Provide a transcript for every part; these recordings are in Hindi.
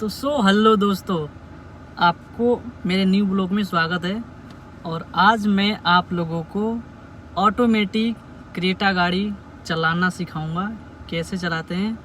तो हेलो दोस्तों, आपको मेरे न्यू ब्लॉग में स्वागत है। और आज मैं आप लोगों को ऑटोमेटिक क्रेटा गाड़ी चलाना सिखाऊंगा, कैसे चलाते हैं।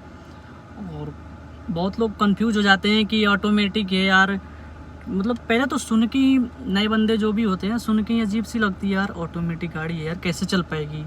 और बहुत लोग कंफ्यूज हो जाते हैं कि ऑटोमेटिक है यार, मतलब पहले तो सुन के ही नए बंदे जो भी होते हैं सुन के ही अजीब सी लगती है यार, ऑटोमेटिक गाड़ी है यार, कैसे चल पाएगी।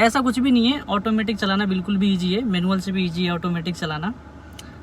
ऐसा कुछ भी नहीं है, ऑटोमेटिक चलाना बिल्कुल भी ईजी है, मैनुअल से भी ईजी है ऑटोमेटिक चलाना।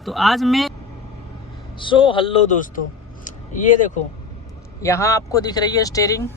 तो आज मैं हेलो दोस्तों, ये देखो यहाँ आपको दिख रही है स्टीयरिंग,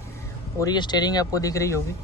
और ये स्टीयरिंग आपको दिख रही होगी,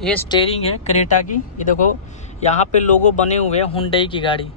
ये स्टीयरिंग है क्रेटा की। ये देखो यहाँ पे लोगो बने हुए हैं हुंडई की गाड़ी,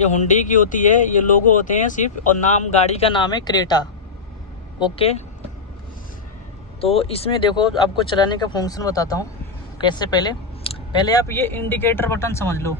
ये हुंडई की होती है, ये लोगो होते हैं सिर्फ, और नाम गाड़ी का नाम है क्रेटा। ओके, तो इसमें देखो आपको चलाने का फंक्शन बताता हूँ कैसे। पहले आप ये इंडिकेटर बटन समझ लो,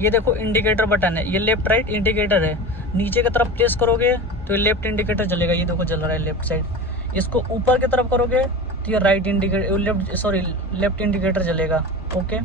ये देखो इंडिकेटर बटन है, ये लेफ्ट राइट इंडिकेटर है। नीचे की तरफ प्रेस करोगे तो ये लेफ्ट इंडिकेटर जलेगा, ये देखो जल रहा है लेफ्ट साइड। इसको ऊपर की तरफ करोगे तो ये राइट इंडिकेटर लेफ्ट इंडिकेटर जलेगा। ओके,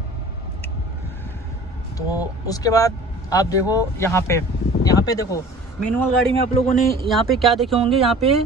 तो उसके बाद आप देखो यहाँ पे देखो मैनुअल गाड़ी में आप लोगों ने यहाँ पे क्या देखे होंगे, यहाँ पे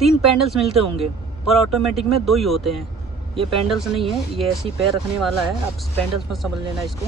3 पैडल्स मिलते होंगे, पर ऑटोमेटिक में 2 ही होते हैं। ये पैडल्स नहीं है, ये ऐसी पैर रखने वाला है, आप पैडल्स में समझ लेना इसको।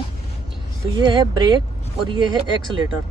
तो ये है ब्रेक और ये है एक्सीलेटर।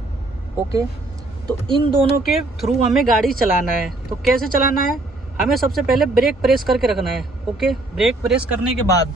ओके, तो इन दोनों के थ्रू हमें गाड़ी चलाना है। तो कैसे चलाना है, हमें सबसे पहले ब्रेक प्रेस करके रखना है। ओके, ब्रेक प्रेस करने के बाद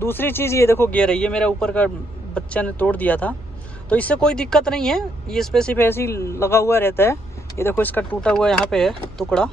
दूसरी चीज़, ये देखो गियर है, ये मेरा ऊपर का बच्चा ने तोड़ दिया था, तो इससे कोई दिक्कत नहीं है, ये स्पेसिफ ऐसे ही लगा हुआ रहता है। ये देखो इसका टूटा हुआ यहाँ पे है टुकड़ा,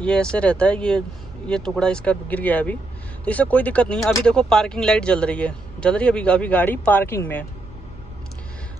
ये ऐसे रहता है, ये टुकड़ा इसका गिर गया है अभी, तो इससे कोई दिक्कत नहीं है। अभी देखो पार्किंग लाइट जल रही है अभी गाड़ी पार्किंग में है,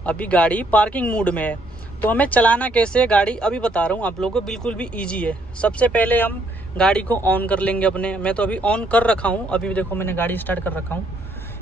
अभी गाड़ी पार्किंग मोड में है। तो हमें चलाना कैसे है गाड़ी अभी बता रहा हूँ आप लोगों को, बिल्कुल भी इजी है। सबसे पहले हम गाड़ी को ऑन कर लेंगे अपने, मैं तो अभी ऑन कर रखा हूँ, अभी देखो मैंने गाड़ी स्टार्ट कर रखा हूँ,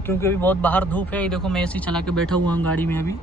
क्योंकि अभी बहुत बाहर धूप है। ये देखो मैं ऐसे ही चला के बैठा हुआ हूँ गाड़ी में अभी।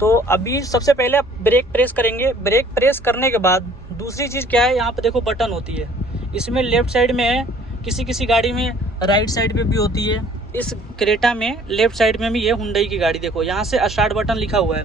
तो अभी सबसे पहले आप ब्रेक प्रेस करेंगे। ब्रेक प्रेस करने के बाद दूसरी चीज़ क्या है, यहाँ पे देखो बटन होती है, इसमें लेफ्ट साइड में है, किसी गाड़ी में राइट साइड पे भी होती है। इस क्रेटा में लेफ्ट साइड में भी है हुंडई की गाड़ी, देखो यहाँ से स्टार्ट बटन लिखा हुआ है,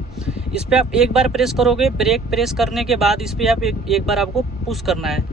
इस पर आप एक बार प्रेस करोगे। ब्रेक प्रेस करने के बाद इस पर आप एक बार आपको पुश करना है।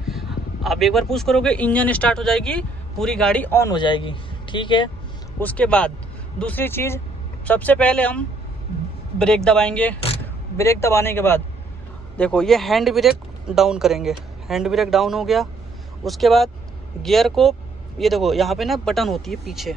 आप एक बार पुश करोगे, इंजन स्टार्ट हो जाएगी, पूरी गाड़ी ऑन हो जाएगी। ठीक है, उसके बाद दूसरी चीज़, सबसे पहले हम ब्रेक दबाएंगे। ब्रेक दबाने के बाद देखो ये हैंड ब्रेक डाउन करेंगे, हैंड ब्रेक डाउन हो गया। उसके बाद गियर को, ये देखो यहाँ पे ना बटन होती है पीछे,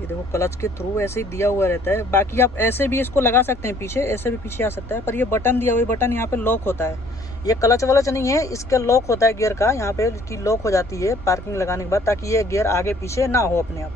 ये देखो क्लच के थ्रू ऐसे ही दिया हुआ रहता है। बाकी आप ऐसे भी इसको लगा सकते हैं पीछे, ऐसे भी पीछे आ सकता है, पर ये बटन दिया हुआ बटन यहाँ पे लॉक होता है, ये क्लच वलच नहीं है, इसका लॉक होता है गियर का, यहाँ पे की लॉक हो जाती है पार्किंग लगाने के बाद, ताकि ये गियर आगे पीछे ना हो अपने आप।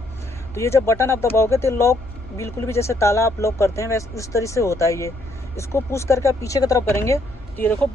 तो ये जब बटन आप दबाओगे तो लॉक बिल्कुल भी जैसे ताला आप लॉक करते हैं वैसे उस तरह से होता है ये। इसको पुश करके आप पीछे की तरफ करेंगे तो ये देखो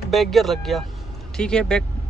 बैक गियर लग गया। ठीक है,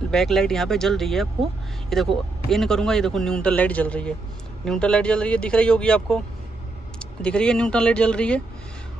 बैक लाइट यहाँ पे जल रही है आपको, ये देखो इन करूँगा, ये देखो न्यूट्रल लाइट जल रही है, न्यूट्रल लाइट जल रही है, दिख रही होगी आपको, दिख रही है न्यूट्रल लाइट जल रही है।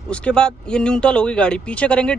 उसके बाद ये न्यूट्रल होगी गाड़ी, पीछे करेंगे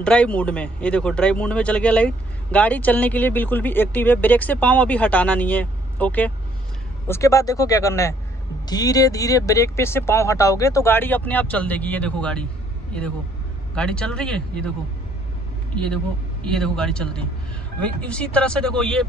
ड्राइव मोड में, ये देखो ड्राइव मोड में चल गया लाइट, गाड़ी चलने के लिए बिल्कुल भी एक्टिव है। ब्रेक से पाँव अभी हटाना नहीं है। ओके, उसके बाद देखो क्या करना है, धीरे धीरे ब्रेक पे से पाँव हटाओगे तो गाड़ी अपने आप चल देगी। ये देखो गाड़ी, ये देखो गाड़ी चल रही है, ये देखो गाड़ी चल रही है। वही इसी तरह से देखो ये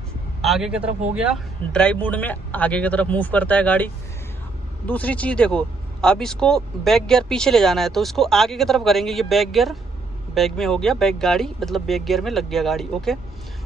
आगे की तरफ हो गया, ड्राइव मोड में आगे की तरफ मूव करता है गाड़ी। दूसरी चीज़ देखो, अब इसको बैक गियर पीछे ले जाना है तो इसको आगे की तरफ करेंगे, ये बैक गियर बैक में हो गया, बैक गाड़ी मतलब बैक गियर में लग गया गाड़ी। ओके,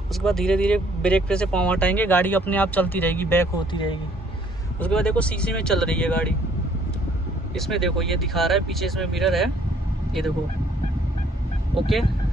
उसके बाद धीरे धीरे ब्रेक पे से पाँव हटाएंगे, गाड़ी अपने आप चलती रहेगी, बैक होती रहेगी। उसके बाद देखो शीशे में चल रही है गाड़ी, इसमें देखो ये दिखा रहा है पीछे, इसमें मिरर है, ये देखो। ओके,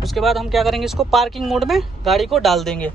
उसके बाद हम क्या करेंगे, इसको पार्किंग मोड में गाड़ी को डाल देंगे।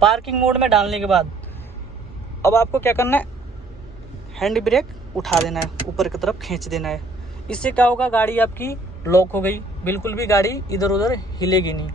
पार्किंग मोड में डालने के बाद अब आपको क्या करना है, हैंड ब्रेक उठा देना है, ऊपर की तरफ खींच देना है। इससे क्या होगा, गाड़ी आपकी लॉक हो गई, बिल्कुल भी गाड़ी इधर उधर हिलेगी नहीं।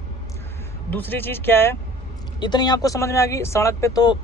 दूसरी चीज़ क्या है, इतनी आपको समझ में आ गई। सड़क पे तो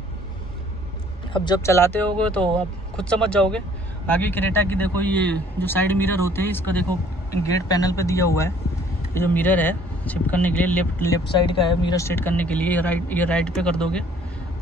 अब जब चलाते होगे तो आप खुद समझ जाओगे। आगे क्रेटा की देखो ये जो साइड मिरर होते हैं, इसका देखो गेट पैनल पे दिया हुआ है, ये जो मिरर है शिफ्ट करने के लिए, लेफ्ट साइड का है मिरर सेट करने के लिए। ये राइट पे कर दोगे,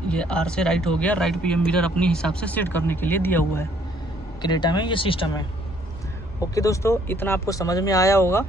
ये आर से राइट हो गया, राइट पे ये मिरर अपने हिसाब से सेट करने के लिए दिया हुआ है क्रेटा में, ये सिस्टम है। ओके दोस्तों, इतना आपको समझ में आया होगा।